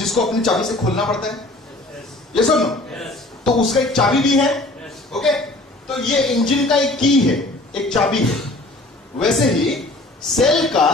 जिसको अपनी चाबी से खोलना पड़ता है, ये सुनो, तो उसका एक चाबी भी है। ओके, तो ये इंजन का एक की है, एक चाबी है। वैसे ही सेल का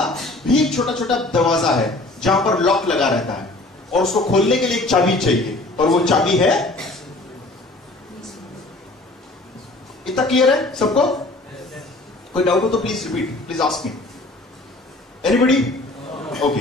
भी छोटा छोटा दरवाजा है जहां पर लॉक लगा रहता है, और उसको खोलने के लिए एक चाबी चाहिए, और वो चाबी है। इतना क्लियर है सबको? कोई डाउट हो तो please repeat, please ask me. Anybody? Okay.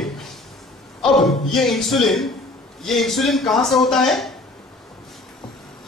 अब ये इंसुलिन कहां से होता है?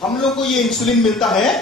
हम लोग को ये इंसुलिन मिलता है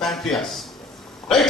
पैनक्रियास, राइट?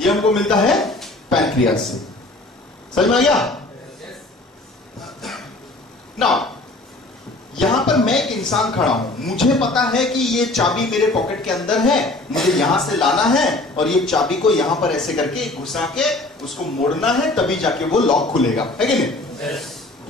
ये हमको मिलता है पैनक्रियास से। समझ में आ गया? नाउ यहां पर मैं एक इंसान खड़ा हूं, मुझे पता है कि ये चाबी मेरे पॉकेट के अंदर है, मुझे यहां से लाना है और ये चाबी को यहां पर ऐसे करके घुसा के उसको मोड़ना है, तभी जाके वो लॉक खुलेगा, है कि नहीं?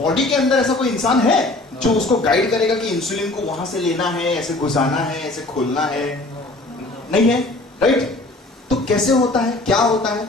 बॉडी के अंदर ऐसा कोई इंसान है जो उसको गाइड करेगा कि इंसुलिन को वहां से लेना है, ऐसे घुसाना है, ऐसे खोलना है? नहीं है, राइट? तो कैसे होता है, क्या होता है?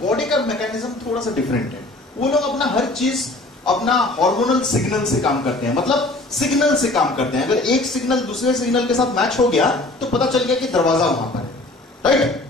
बॉडी का मैकेनिज्म थोड़ा सा डिफरेंट है। वो लोग अपना हर चीज अपना हार्मोनल सिग्नल से काम करते हैं, मतलब सिग्नल से काम करते हैं। अगर एक सिग्नल दूसरे सिग्नल के साथ मैच हो गया तो पता चल गया कि दरवाजा वहां पर है, राइट?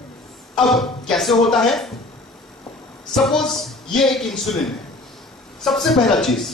अब कैसे होता है? सपोज ये एक इंसुलिन है। सबसे पहला चीज,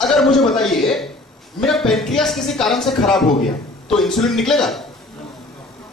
अगर मुझे बताइए मेरा पैनक्रियास किसी कारण से खराब हो गया तो इंसुलिन निकलेगा?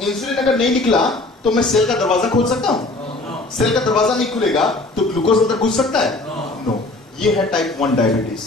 इंसुलिन अगर नहीं निकला तो मैं सेल का दरवाजा खोल सकता हूं? सेल का दरवाजा नहीं खुलेगा तो ग्लूकोज अंदर घुस सकता है? नो। ये है टाइप 1 डायबिटीज।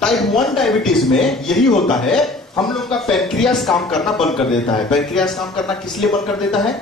टाइप 1 डायबिटीज में यही होता है, हम लोग का पैनक्रियास काम करना बंद कर देता है। पैनक्रियास काम करना किस लिए बंद कर देता है?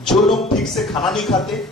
जो लोग ठीक से खाना नहीं खाते,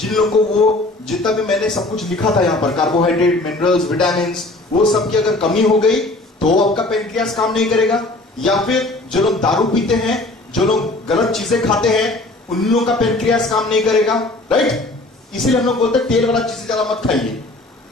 जिन लोगों को वो जितना भी मैंने सब कुछ लिखा था यहां पर, कार्बोहाइड्रेट, मिनरल्स, विटामिन, वो सब की अगर कमी हो गई तो आपका पैनक्रियास काम नहीं करेगा। या फिर जो लोग दारू पीते हैं, जो लोग गलत चीजें खाते हैं, उन लोगों का पैनक्रियास काम नहीं करेगा, राइट? इसीलिए हम लोग बोलते हैं तेल वाला चीजें ज्यादा मत खाइए,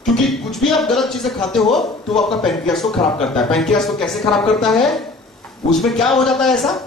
क्योंकि कुछ भी आप गलत चीजें खाते हो तो वो आपका पैनक्रियास को खराब करता है। पैनक्रियास को कैसे खराब करता है? उसमें क्या हो जाता है ऐसा?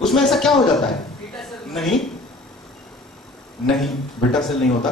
उसमें ऐसा क्या हो जाता है? नहीं नहीं, बीटा सेल नहीं होता।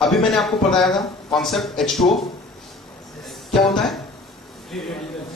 अभी मैंने आपको बताया था कॉन्सेप्ट H2O क्या होता है?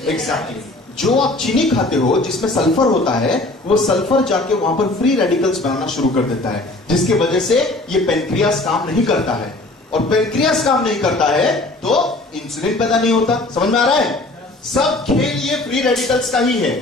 एग्जैक्टली जो आप चीनी खाते हो जिसमें सल्फर होता है, वो सल्फर जाके वहां पर फ्री रेडिकल्स बनाना शुरू कर देता है, जिसकी वजह से ये पैनक्रियास काम नहीं करता है। और पैनक्रियास काम नहीं करता है तो इंसुलिन पैदा नहीं होता। समझ में आ रहा है? सब खेल ये फ्री रेडिकल्स का ही है।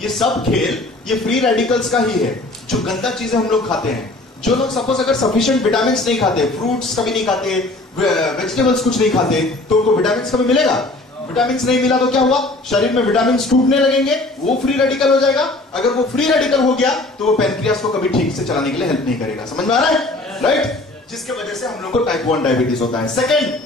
ये सब खेल ये फ्री रेडिकल्स का ही है। जो गंदा चीजें हम लोग खाते हैं, जो लोग सपोज अगर सफिशिएंट विटामिन नहीं खाते, फ्रूट्स कभी नहीं खाते, वेजिटेबल्स कुछ नहीं खाते, तो उनको विटामिन कभी मिलेगा? विटामिन नहीं मिला तो क्या हुआ? शरीर में विटामिन टूटने लगेंगे, वो फ्री रेडिकल हो जाएगा। अगर वो फ्री रेडिकल हो गया तो वो पैनक्रियास को कभी ठीक से चलाने के लिए हेल्प नहीं करेगा। समझ में आ रहा है? राइट? जिसके वजह से हम लोग को टाइप 1 डायबिटीज होता है। Second,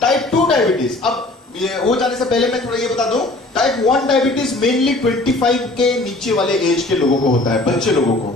type 2 diabetes. अब ये हो जाने से पहले मैं थोड़ा ये बता दूं, टाइप 1 डायबिटीज मेनली 25 के नीचे वाले एज के लोगों को होता है, बच्चे लोगों को,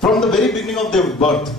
from the very beginning of their birth.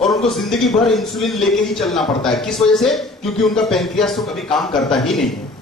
और उनको जिंदगी भर इंसुलिन लेके ही चलना पड़ता है। किस वजह से? क्योंकि उनका पैनक्रियास तो कभी काम करता ही नहीं है।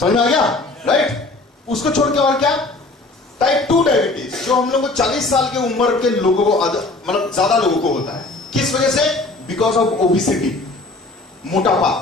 समझ में आ गया? राइट? उसको छोड़ के और क्या? टाइप 2 डायबिटीज जो हम लोग को 40 साल के उम्र के लोगों को, मतलब ज्यादा लोगों को होता है। किस वजह से? बिकॉज ऑफ ओबिसिटी, मोटापा।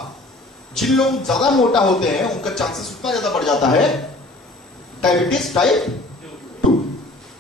जिन लोग ज्यादा मोटा होते हैं उनका चांसेस उतना ज्यादा बढ़ जाता है diabetes type 2।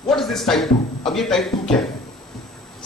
What is this type 2? अब ये टाइप 2 क्या है?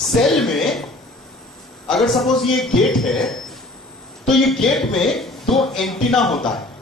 सेल में अगर सपोज ये गेट है तो ये गेट में 2 एंटीना होता है।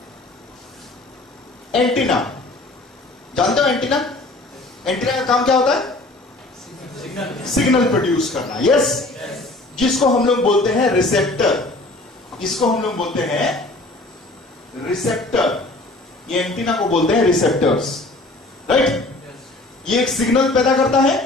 एंटीना जानते हो? एंटीना का काम क्या होता है? सिग्नल प्रोड्यूस करना। यस, जिसको हम लोग बोलते हैं रिसेप्टर। इसको हम लोग बोलते हैं रिसेप्टर। ये एंटीना को बोलते हैं रिसेप्टर्स, राइट? ये एक सिग्नल पैदा करता है,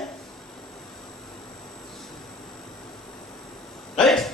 राइट?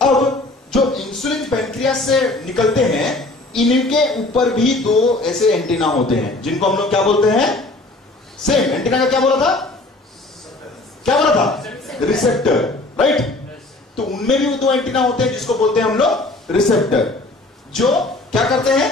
अब जो इंसुलिन पैनक्रियास से निकलते हैं, इनके ऊपर भी 2 ऐसे एंटीना होते हैं जिनको हम लोग क्या बोलते हैं? सेम एंटीना का क्या बोला था? क्या बोला था? Receptor, right? तो उनमें भी 2 एंटीना होते हैं जिसको बोलते हैं हम लोग रिसेप्टर, जो क्या करते हैं?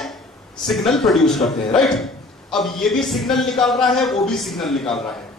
सिग्नल प्रोड्यूस करते हैं, राइट? अब ये भी सिग्नल निकाल रहा है, वो भी सिग्नल निकाल रहा है,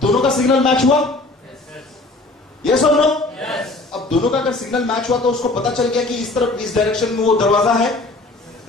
दोनों का सिग्नल मैच हुआ? यस और नो? अब दोनों का अगर सिग्नल मैच हुआ तो उसको पता चल गया कि इस तरफ इस डायरेक्शन में वो दरवाजा है,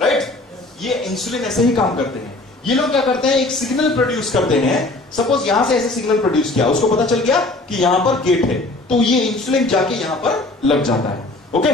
राइट? ये इंसुलिन ऐसे ही काम करते हैं। ये लोग क्या करते हैं, एक सिग्नल प्रोड्यूस करते हैं। सपोज यहां से ऐसे सिग्नल प्रोड्यूस किया, उसको पता चल गया कि यहां पर गेट है, तो ये इंसुलिन जाके यहां पर लग जाता है। ओके?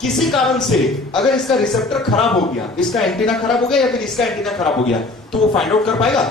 किसी कारण से अगर इसका रिसेप्टर खराब हो गया, इसका एंटीना खराब हो गया या फिर इसका एंटीना खराब हो गया, तो वो फाइंड आउट कर पाएगा?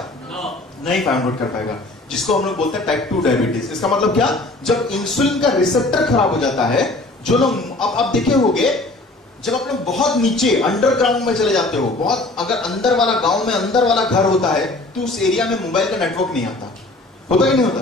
नहीं फाइंड आउट कर पाएगा। जिसको हम लोग बोलते हैं टाइप 2 डायबिटीज। इसका मतलब क्या? जब इंसुलिन का रिसेप्टर खराब हो जाता है, जो लोग अब देखे होंगे, जब आप लोग बहुत नीचे अंडरग्राउंड में चले जाते हो, बहुत अगर अंदर वाला गांव में अंदर वाला घर होता है, तो उस एरिया में मोबाइल का नेटवर्क नहीं आता, होता ही नहीं होता।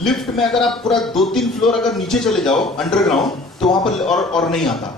लिफ्ट में अगर आप पूरा 2-3 फ्लोर अगर नीचे चले जाओ अंडरग्राउंड, तो वहां पर और नहीं आता।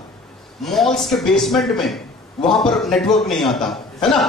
मॉल्स के बेसमेंट में वहां पर नेटवर्क नहीं आता, है ना?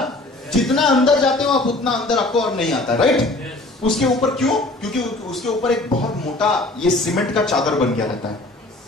जितना अंदर जाते हो आप उतना अंदर आपको और नहीं आता, राइट? उसके ऊपर क्यों? क्योंकि उसके ऊपर एक बहुत मोटा ये सीमेंट का चादर बन गया रहता है,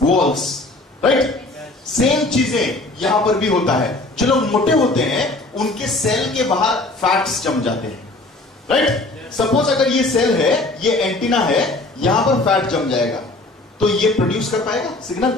वॉल्स, राइट? सेम चीजें यहां पर भी होता है। जो लोग मोटे होते हैं उनके सेल के बाहर फैट्स जम जाते हैं, राइट? सपोज अगर ये सेल है, ये एंटीना है, यहां पर फैट जम जाएगा, तो ये प्रोड्यूस कर पाएगा सिग्नल?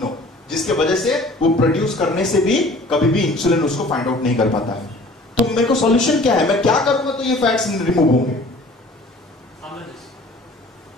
नो। जिसके वजह से वो प्रोड्यूस करने से भी कभी भी इंसुलिन उसको फाइंड आउट नहीं कर पाता है। तो मेरे को सॉल्यूशन क्या है? मैं क्या करूंगा तो ये फैट्स रिमूव होंगे?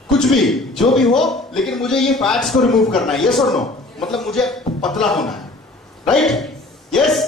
कुछ भी, जो भी हो, लेकिन मुझे ये फैट्स को रिमूव करना है। यस और नो? मतलब मुझे पतला होना है, राइट? यस।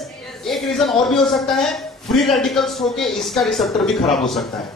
एक रीजन और भी हो सकता है, फ्री रेडिकल्स होके इसका रिसेप्टर भी खराब हो सकता है,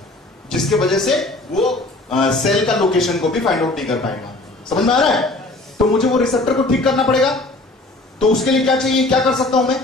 जिसके वजह से वो सेल का लोकेशन को भी फाइंड आउट नहीं कर पाएगा। समझ में आ रहा है? तो मुझे वो रिसेप्टर को ठीक करना पड़ेगा। तो उसके लिए क्या चाहिए, क्या कर सकता हूं मैं?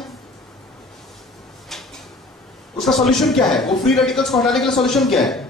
उसका सॉल्यूशन क्या है? वो फ्री रेडिकल्स को हटाने के लिए सॉल्यूशन क्या है?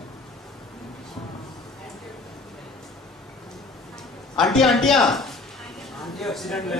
आंटियां,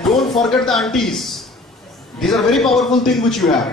don't forget the aunties. These are very powerful thing which you have.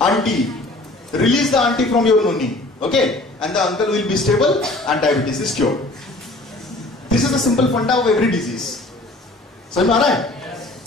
Auntie, release the auntie from your noni, okay? And the uncle will be stable and diabetes is cured. This is the simple funda of every disease. समझ में आ रहा है?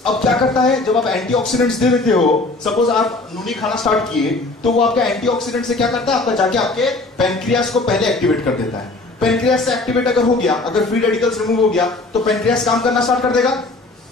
अब क्या करता है, जब आप एंटीऑक्सीडेंट्स दे देते हो, सपोज आप नूनी खाना स्टार्ट किए, तो वो आपका एंटीऑक्सीडेंट से क्या करता है, आपका जाके आपके पैंक्रियास को पहले एक्टिवेट कर देता है। पैंक्रियास से एक्टिवेट अगर हो गया, अगर फ्री रेडिकल्स रिमूव हो गया, तो पैंक्रियास काम करना स्टार्ट कर देगा,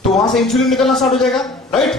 तो वहां से इंसुलिन निकलना स्टार्ट हो जाएगा, राइट?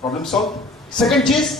Problem solve. सेकंड चीज,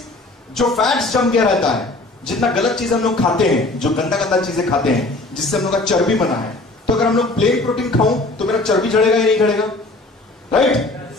जो फैट्स जम गया रहता है, जितना गलत चीज हम लोग खाते हैं, जो गंदा गंदा चीजें खाते हैं, जिससे हम लोग का चर्बी बना है, तो अगर हम लोग प्लेन प्रोटीन खाऊं तो मेरा चर्बी झड़ेगा या नहीं झड़ेगा, राइट?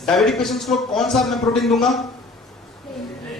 डायबिटिक पेशेंट्स को कौन सा मैं प्रोटीन दूंगा?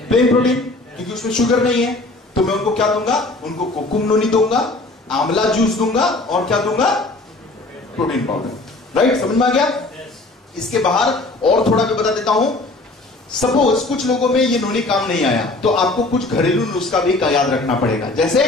प्लेन प्रोटीन, क्योंकि उसमें शुगर नहीं है। तो मैं उनको क्या दूंगा? उनको कोकुम नोनी दूंगा, आंवला जूस दूंगा, और क्या दूंगा? Protein powder, right? समझ में आ गया? इसके बाहर और थोड़ा भी बता देता हूं। सपोज कुछ लोगों में ये नोनी काम नहीं आया, तो आपको कुछ घरेलू नुस्खा भी का याद रखना पड़ेगा। जैसे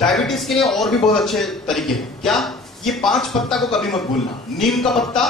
डायबिटीज के लिए और भी बहुत अच्छे तरीके हैं। क्या? ये 5 पत्ता को कभी मत भूलना। नीम का पत्ता,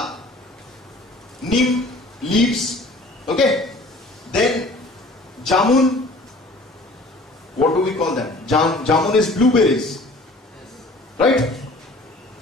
neem leaves, okay? Then jamun, what do we call them? Jamun is blueberries, right?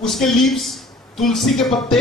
उसके लीव्स, तुलसी के पत्ते,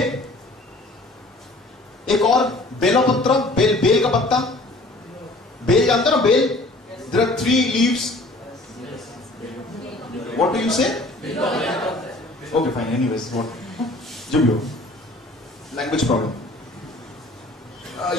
एक और बेलपत्र, बेल का पत्ता, बेल जानते हो ना, bell? There are 3 leaves. What do you say? Okay, fine. Anyways, what? जो भी हो, लैंग्वेज प्रॉब्लम।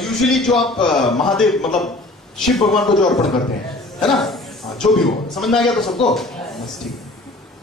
यूजुअली जो आप महादेव मतलब शिव भगवान को जो अर्पण करते हैं, है ना? जो भी हो, समझ में आ गया तो सबको? बस ठीक,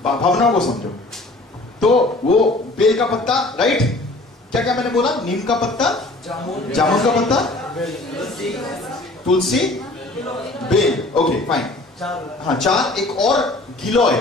भावनाओं को समझो। तो वो बेल का पत्ता, राइट? क्या क्या मैंने बोला? नीम का पत्ता, जामुन का पत्ता, तुलसी, बेल, ओके फाइन। हाँ, 4। एक और गिलोय।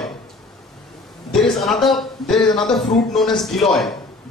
There is another fruit known as giloy,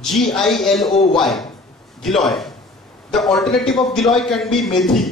GILOY, giloy. The alternative of giloy can be methi.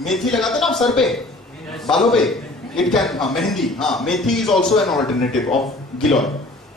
मेथी लगाते ना आप सर पे, बालों पे, इट कैन, हाँ, मेहंदी, हाँ, methi is also an alternative of giloy,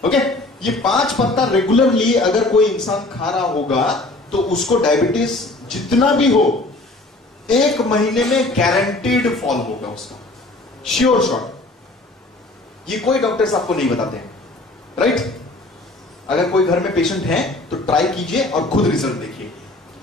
okay? ये 5 पत्ता रेगुलरली अगर कोई इंसान खा रहा होगा, तो उसको डायबिटीज जितना भी हो, 1 महीने में गारंटीड फॉल होगा उसका, श्योर शॉट। ये कोई डॉक्टर्स आपको नहीं बताते हैं, राइट? अगर कोई घर में पेशेंट है तो ट्राई कीजिए और खुद रिजल्ट देखिए।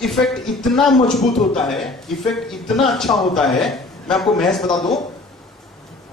इफेक्ट इतना मजबूत होता है, इफेक्ट इतना अच्छा होता है। मैं आपको महज बता दूं,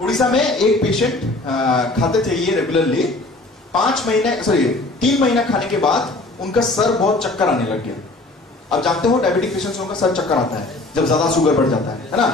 उड़ीसा में एक पेशेंट खाते थे ये रेगुलरली, 5 महीने, सॉरी 3 महीना खाने के बाद उनका सर बहुत चक्कर आने लग गया। अब जानते हो डायबिटिक पेशेंट्स का सर चक्कर आता है जब ज्यादा शुगर बढ़ जाता है ना।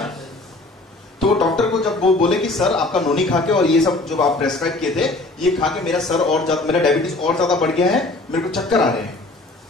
तो डॉक्टर को जब वो बोले कि सर आपका नोनी खा के और ये सब जो आप प्रेस्क्राइब किए थे ये खा के मेरा सर और मेरा डायबिटीज और ज्यादा बढ़ गया है, मेरे को चक्कर आ रहे हैं,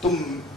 तो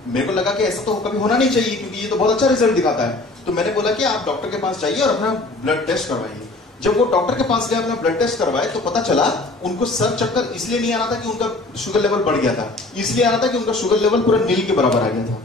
मेरे को लगा कि ऐसा तो कभी होना नहीं चाहिए क्योंकि ये तो बहुत अच्छा रिजल्ट दिखाता है। तो मैंने बोला कि आप डॉक्टर के पास जाइए और अपना ब्लड टेस्ट करवाइए। जब वो डॉक्टर के पास गया अपना ब्लड टेस्ट करवाए तो पता चला उनको सर चक्कर इसलिए नहीं आ रहा था कि उनका शुगर लेवल बढ़ गया था, इसलिए आ रहा था कि उनका शुगर लेवल पूरा नील के बराबर आ गया था।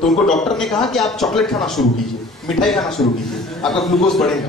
तो उनको डॉक्टर ने कहा कि आप चॉकलेट खाना शुरू कीजिए, मिठाई खाना शुरू कीजिए, आपका ग्लूकोज बढ़ेगा।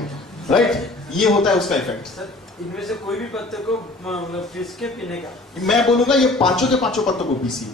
राइट, ये होता है उसका इफेक्ट। सर इनमें से कोई भी पत्ते को मतलब पीस के पीने का, मैं बोलूंगा ये पांचों के पांचों पत्तों को पीसिए,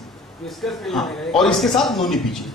हाँ, और इसके साथ नोनी पीजिए।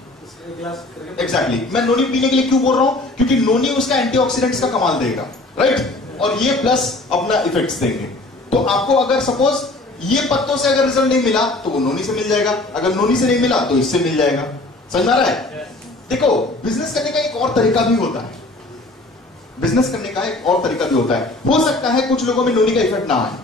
एग्जैक्टली, मैं नोनी पीने के लिए क्यों बोल रहा हूं, क्योंकि नोनी उसका एंटीऑक्सीडेंट्स का कमाल देगा। राइट, और ये प्लस अपना इफेक्ट्स देंगे। तो आपको अगर सपोज ये पत्तों से अगर रिजल्ट नहीं मिला तो वो नोनी से मिल जाएगा, अगर नोनी से नहीं मिला तो इससे मिल जाएगा। समझ आ रहा है? देखो बिजनेस करने का एक और तरीका भी होता है, बिजनेस करने का एक और तरीका भी होता है। हो सकता है कुछ लोगों में नोनी का इफेक्ट ना आए।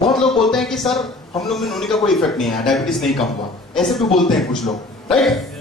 बहुत लोग बोलते हैं कि सर हम लोग में नोनी का कोई इफेक्ट नहीं आया, डायबिटीज नहीं कम हुआ, ऐसे भी बोलते हैं कुछ लोग। राइट,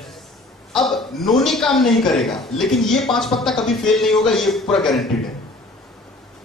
अब नोनी काम नहीं करेगा लेकिन ये 5 पत्ता कभी फेल नहीं होगा, ये पूरा गारंटीड है।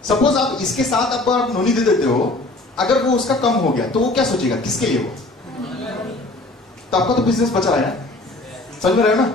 सपोज आप इसके साथ आप नोनी दे देते हो, अगर वो उसका कम हो गया तो वो क्या सोचेगा, किसके लिए वो, तो आपका तो बिजनेस बचा रहा है। समझ में रहे हो ना?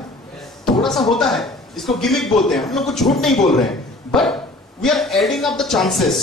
थोड़ा सा होता है, इसको गिमिक बोलते हैं, हम लोग को झूठ नहीं बोल रहे हैं, but we are adding up the chances.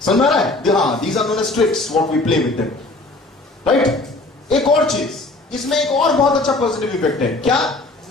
समझ में आ रहा है? हाँ, these are known as tricks what we play with them. Right, एक और चीज इसमें एक और बहुत अच्छा पॉजिटिव इफेक्ट है। क्या?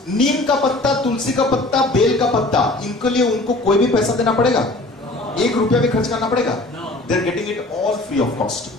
नीम का पत्ता, तुलसी का पत्ता, बेल का पत्ता, इनके लिए उनको कोई भी पैसा देना पड़ेगा, 1 रुपया भी खर्च करना पड़ेगा। They are getting it all free of cost.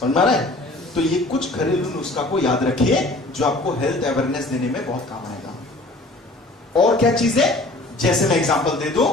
समझ में आ रहा है? तो ये कुछ घरेलू नुस्खा को याद रखिए जो आपको हेल्थ अवेयरनेस देने में बहुत काम आएगा। और क्या चीजें, जैसे मैं एग्जांपल दे दूं,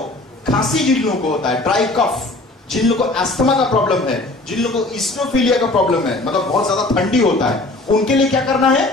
खांसी जिन लोगों को होता है, ड्राई कफ, जिन लोगों को अस्थमा का प्रॉब्लम है, जिन लोगों को इस्नोफिलिया का प्रॉब्लम है, मतलब बहुत ज्यादा ठंडी होता है, उनके लिए क्या करना है,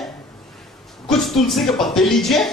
कुछ तुलसी के पत्ते लीजिए,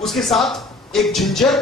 उसके साथ एक जिंजर,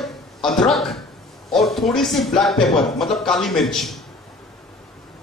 अदरक और थोड़ी सी ब्लैक पेपर मतलब काली मिर्च।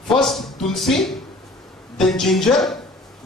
First tulsi, then ginger,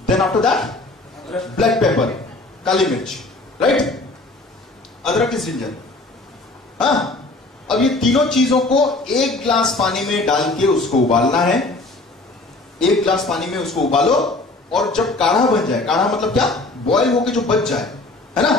then after that black pepper, काली मिर्च। राइट, अदरक इज जिंजर। हाँ, अब ये तीनों चीजों को 1 ग्लास पानी में डाल के उसको उबालना है। 1 ग्लास पानी में उसको उबालो और जब काढ़ा बन जाए, काढ़ा मतलब क्या, बॉयल होके जो बच जाए, है ना,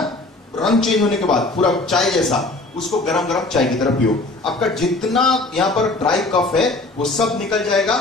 रंग चेंज होने के बाद पूरा चाय जैसा, उसको गरम गरम चाय की तरह पियो। आपका जितना यहां पर ड्राई कफ है वो सब निकल जाएगा।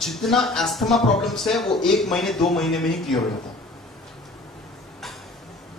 जितना एस्थमा प्रॉब्लम्स है वो 1 महीने 2 महीने में ही क्लियर हो जाता है।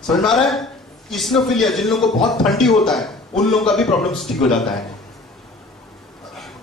समझ में आ रहा है? इस्नोफिलिया, जिन लोगों को बहुत ठंडी होता है उन लोगों का भी प्रॉब्लम ठीक हो जाता है।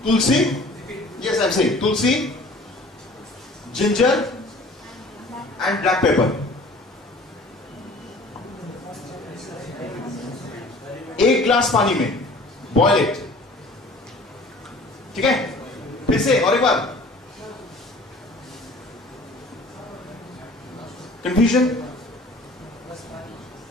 Tulsi, yes I am saying, tulsi, ginger and black pepper, 1 glass पानी में बॉयल इट। ठीक है, फिर से और एक बार, कंफ्यूजन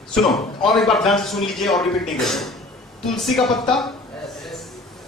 सुनो, और एक बार ध्यान से सुन लीजिए और रिपीट नहीं करें। तुलसी का पत्ता,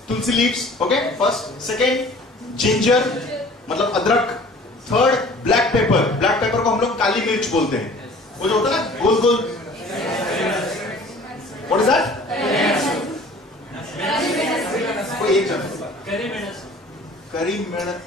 tulsi leaves, okay, first. Second ginger मतलब अदरक। Third black pepper, black pepper को हम लोग काली मिर्च बोलते हैं, वो जो होता है ना गोल गोल, व्हाट इज दैट, कोई एक जन, करी मेहनत,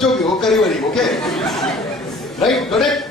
जो भी हो, करी worry, okay, right, got it.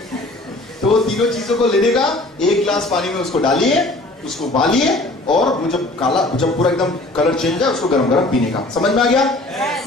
तो वो तीनों चीजों को लेने का, 1 ग्लास पानी में उसको डालिए, उसको उबालिए और वो जब काला, जब पूरा एकदम कलर चेंज है उसको गरम गरम पीने का। समझ में आ गया?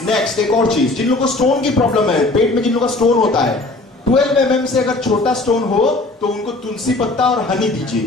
नेक्स्ट एक और चीज, जिन लोगों को स्टोन की प्रॉब्लम है, पेट में जिन लोगों का स्टोन होता है, 12 mm से अगर छोटा स्टोन हो तो उनको तुलसी पत्ता और हनी दीजिए।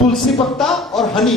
तुलसी पत्ता और हनी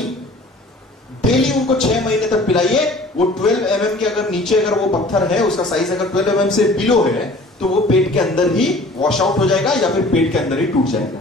डेली उनको 6 महीने तक पिलाइए। वो 12 mm के अगर नीचे अगर वो पत्थर है, उसका साइज अगर 12 mm से बिलो है तो वो पेट के अंदर ही वॉश आउट हो जाएगा या फिर पेट के अंदर ही टूट जाएगा।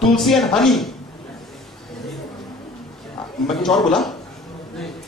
तुलसी एंड हनी, मैं कुछ और बोला?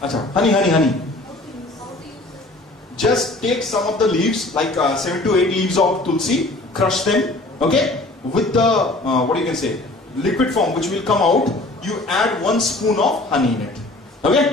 अच्छा, Honey Honey Honey, just take some of the leaves, like 7 to 8 leaves of tulsi, crush them, okay, with the what you can say, liquid form which will come out. You add 1 spoon of honey in it, okay,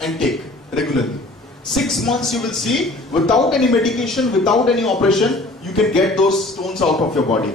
and take regularly. 6 months you will see, without any medication, without any operation, you can get those stones out of your body.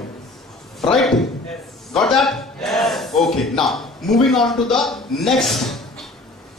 Right? Yes. Got that? Yes. Okay, now moving on to the next,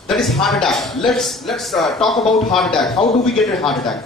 that is heart attack. Let's talk about heart attack. How do we get a heart attack?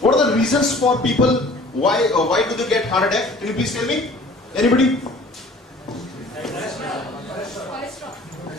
What are the reasons for people, why do they get heart attack? Can you please tell me? Anybody?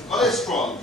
Cholesterol,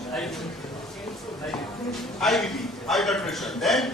high BP, high blood pressure, then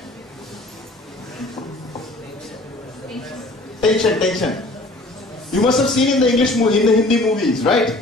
tension. You must have seen in the Hindi movies, right?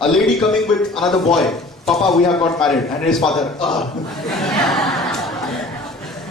A lady coming with another boy. Papa, we have got married, and his father.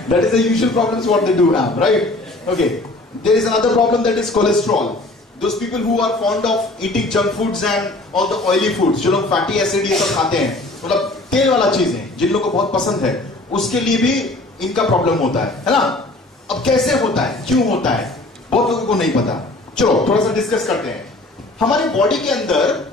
That is the usual problems what they do have, right? Okay. There is another problem, that is cholesterol. Those people who are fond of eating junk foods and all the oily foods, जो लोग fatty acid ये सब खाते हैं, मतलब तेल वाला चीजें जिन लोगों को बहुत पसंद है, उसके लिए भी इनका प्रॉब्लम होता है ना? अब कैसे होता है, क्यों होता है, बहुत लोगों को नहीं पता. चलो थोड़ा सा डिस्कस करते हैं. हमारी बॉडी के अंदर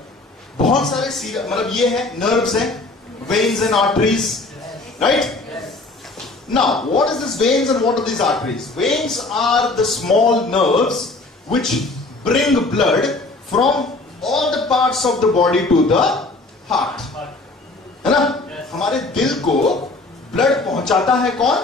बहुत सारे मतलब ये है, नर्व्स हैं, veins and arteries, right? Now, what is this veins and what are these arteries? Veins are the small nerves which bring blood from all the parts of the body to the heart. है ना? हमारे दिल को blood पहुंचाता है कौन?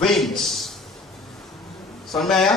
Veins. समझ में आया?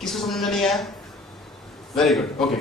किसको समझ में नहीं आया? Very good. ओके.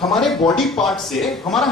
हमारे बॉडी पार्ट से हमारे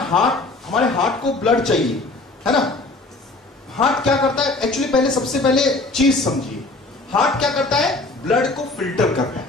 हार्ट को ब्लड चाहिए, है ना? हार्ट क्या करता है? एक्चुअली पहले सबसे पहले चीज समझिए. हार्ट क्या करता है? ब्लड को फिल्टर करता है.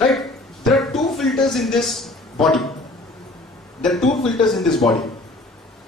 Right? There are two filters in this body.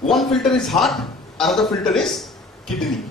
One filter is heart, another filter is kidney.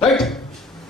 Right?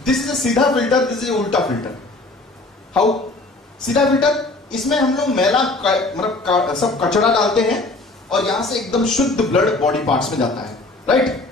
This is a सीधा filter, this is a उल्टा filter. How? सीधा filter, इसमें हम लोग मैला मतलब सब कचरा डालते हैं और यहां से एकदम शुद्ध ब्लड बॉडी पार्ट्स में जाता है. राइट?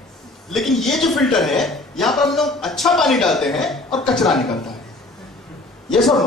लेकिन ये जो फिल्टर है, यहां पर हम लोग अच्छा पानी डालते हैं और कचरा निकलता है. ये सुनो,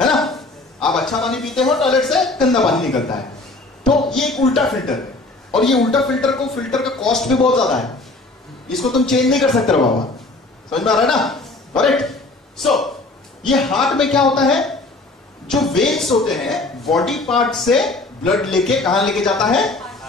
है ना? आप अच्छा पानी पीते हो, टॉयलेट से गंदा पानी निकलता है. तो ये एक उल्टा फिल्टर है. और ये उल्टा फिल्टर का कॉस्ट भी बहुत ज्यादा है. इसको तुम चेंज नहीं कर सकते बाबा. समझ में आ रहा है ना? करेक्ट. सो ये हार्ट में क्या होता है? जो वेन्स होते हैं, बॉडी पार्ट से ब्लड लेके कहां लेके जाता है?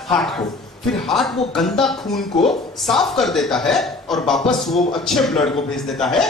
हार्ट को. फिर हार्ट वो गंदा खून को साफ कर देता है और वापस वो अच्छे ब्लड को भेज देता है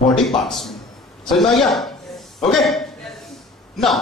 बॉडी पार्ट्स में. समझ में आ गया? ओके. ना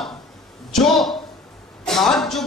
जो हार्ट जो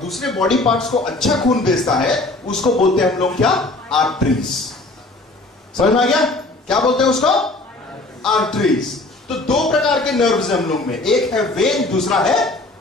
दूसरे बॉडी पार्ट्स को अच्छा खून भेजता है, उसको बोलते हैं हम लोग क्या? आर्टरीज. समझ में आ गया? क्या बोलते हैं उसको? आर्टरीज. तो दो प्रकार के नर्व्स हैं हम लोग में, एक है वेन, दूसरा है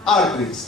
आर्टरीज.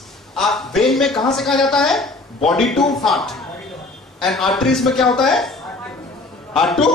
वेन में कहां से कहा जाता है? Body to heart. And arteries में क्या होता है? Heart to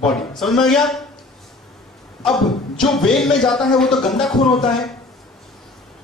body. समझ में आ गया? अब जो वेन में जाता है वो तो गंदा खून होता है,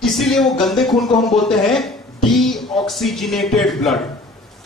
इसीलिए वो गंदे खून को हम बोलते हैं डीऑक्सीजनेटेड ब्लड.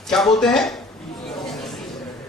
क्या बोलते हैं?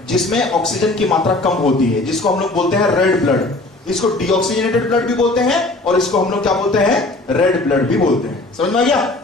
जिसमें ऑक्सीजन की मात्रा कम होती है, जिसको हम लोग बोलते हैं रेड ब्लड. इसको डीऑक्सीजनेटेड ब्लड भी बोलते हैं और इसको हम लोग क्या बोलते हैं? रेड ब्लड भी बोलते हैं. समझ में आ गया?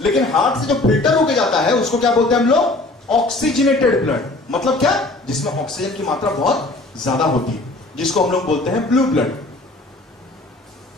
लेकिन हार्ट से जो फिल्टर होके जाता है उसको क्या बोलते हैं हम लोग? Oxygenated blood. मतलब क्या? जिसमें ऑक्सीजन की मात्रा बहुत ज्यादा होती है, जिसको हम लोग बोलते हैं ब्लू ब्लड.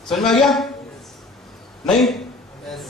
समझ में आ गया? नहीं?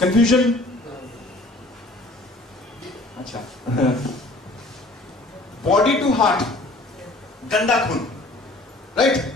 कंफ्यूजन? अच्छा. बॉडी टू हार्ट गंदा खून. राइट?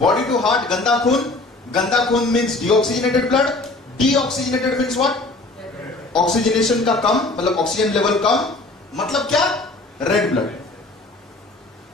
बॉडी टू हार्ट गंदा खून. गंदा खून means deoxygenated blood. Deoxygenated means what? Oxygenation का कम, मतलब ऑक्सीजन लेवल कम. मतलब क्या? Red blood.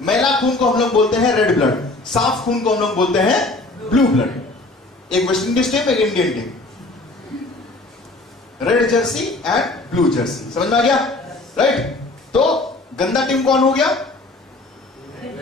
मैला खून को हम लोग बोलते हैं रेड ब्लड. साफ खून को हम लोग बोलते हैं ब्लू ब्लड. एक वेस्ट इंडीज टीम, एक Indian team. Red Jersey and blue Jersey. समझ में आ गया? राइट? तो गंदा टीम कौन हो गया?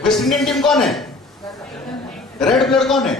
वेस्ट इंडियन टीम कौन है? रेड ब्लड कौन है?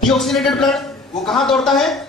Deoxygenated blood. वो कहां दौड़ता है?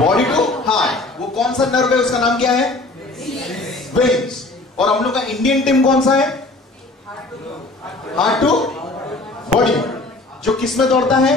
Body to heart. वो कौन सा नर्व है, उसका नाम क्या है? वेन्स. और हम लोग का इंडियन टीम कौन सा है? Heart to body. जो किस में दौड़ता है?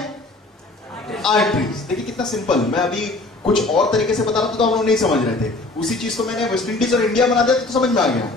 आर्टरीज. देखिए कितना सिंपल. मैं अभी कुछ और तरीके से बता रहा था तो हम लोग नहीं समझ रहे थे. उसी चीज को मैंने वेस्ट इंडीज और इंडिया बना दिया तो समझ में आ गया.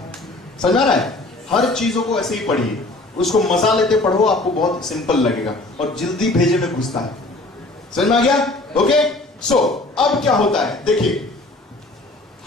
समझ आ रहा है? हर चीजों को ऐसे ही पढ़िए, उसको मजा लेते पढ़ो, आपको बहुत सिंपल लगेगा और जल्दी भेजे में घुसता है। समझ में आ गया? ओके, सो अब क्या होता है, देखिए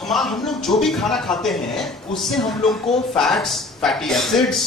हम लोग जो भी खाना खाते हैं उससे हम लोग को फैट्स, फैटी एसिड्स,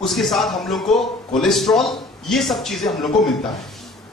उसके साथ हम लोग को कोलेस्ट्रॉल, ये सब चीजें हम लोग को मिलता है,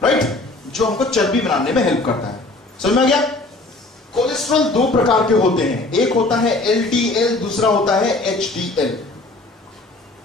राइट, जो हमको चर्बी बनाने में हेल्प करता है। समझ में आ गया? कोलेस्ट्रॉल दो प्रकार के होते हैं, एक होता है LDL, दूसरा होता है HDL।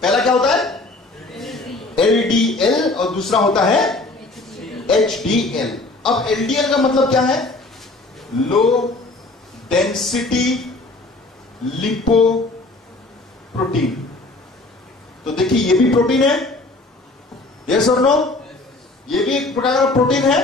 पहला क्या होता है? LDL और दूसरा होता है HDL। अब LDL का मतलब क्या है? Low density lipoprotein. तो देखिए ये भी प्रोटीन है, यस और नो? ये भी एक प्रकार का प्रोटीन है।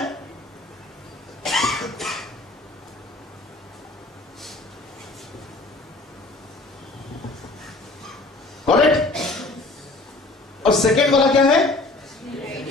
करेक्ट? और सेकेंड वाला क्या है?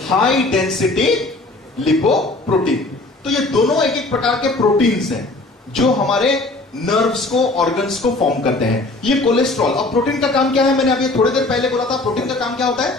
High density lipoprotein. तो ये दोनों एक एक प्रकार के प्रोटीन्स हैं जो हमारे नर्व्स को, ऑर्गन्स को फॉर्म करते हैं। ये कोलेस्ट्रॉल, अब प्रोटीन का काम क्या है? मैंने अभी थोड़ी देर पहले बोला था, प्रोटीन का काम क्या होता है?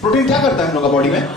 प्रोटीन क्या करता है हम लोग का बॉडी में?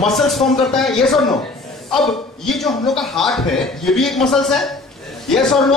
मसल्स फॉर्म करता है, यस और नो? अब ये जो हम लोग का हार्ट है, ये भी एक मसल्स है, यस और नो?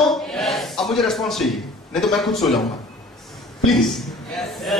अब मुझे रेस्पॉन्स चाहिए, नहीं तो मैं खुद सो जाऊंगा, प्लीज,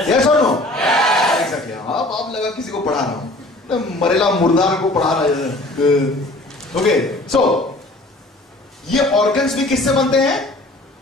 यस और नो? एग्जैक्टली। आप लगा किसी को पढ़ा रहा हूं, मरेला मुर्दार को पढ़ा रहा है। ओके, सो ये ऑर्गन्स भी किससे बनते हैं?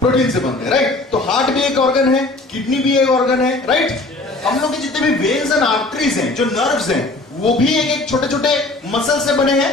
प्रोटीन से बनते हैं, राइट? तो हार्ट भी एक ऑर्गन है, किडनी भी एक ऑर्गन है, राइट? हम लोग के जितने भी वेन्स एंड आर्टरीज हैं, जो नर्व्स हैं, वो भी एक एक छोटे छोटे मसल से बने हैं,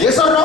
यस और नो?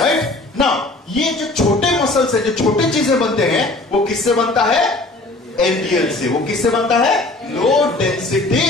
राइट? नाउ ये जो छोटे मसल्स है, जो छोटे चीजें बनते हैं, वो किससे बनता है? LDL से। वो किससे बनता है? Low density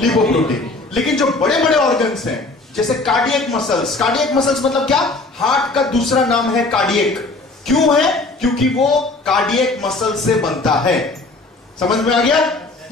lipoprotein. लेकिन जो बड़े बड़े ऑर्गन्स हैं, जैसे कार्डियक मसल्स, कार्डियक मसल्स मतलब क्या? हार्ट का दूसरा नाम है कार्डियक। क्यों है? क्योंकि वो कार्डियक मसल से बनता है। समझ में आ गया?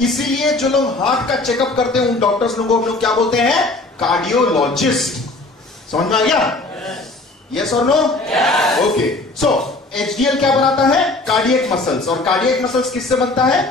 इसीलिए जो लोग हार्ट का चेकअप करते हैं, उन डॉक्टर्स लोगों को हम लोग क्या बोलते हैं? कार्डियोलॉजिस्ट। समझ में आ गया? यस और नो? ओके, सो HDL क्या बनाता है? Cardiac muscles. और कार्डियक मसल्स किससे बनता है?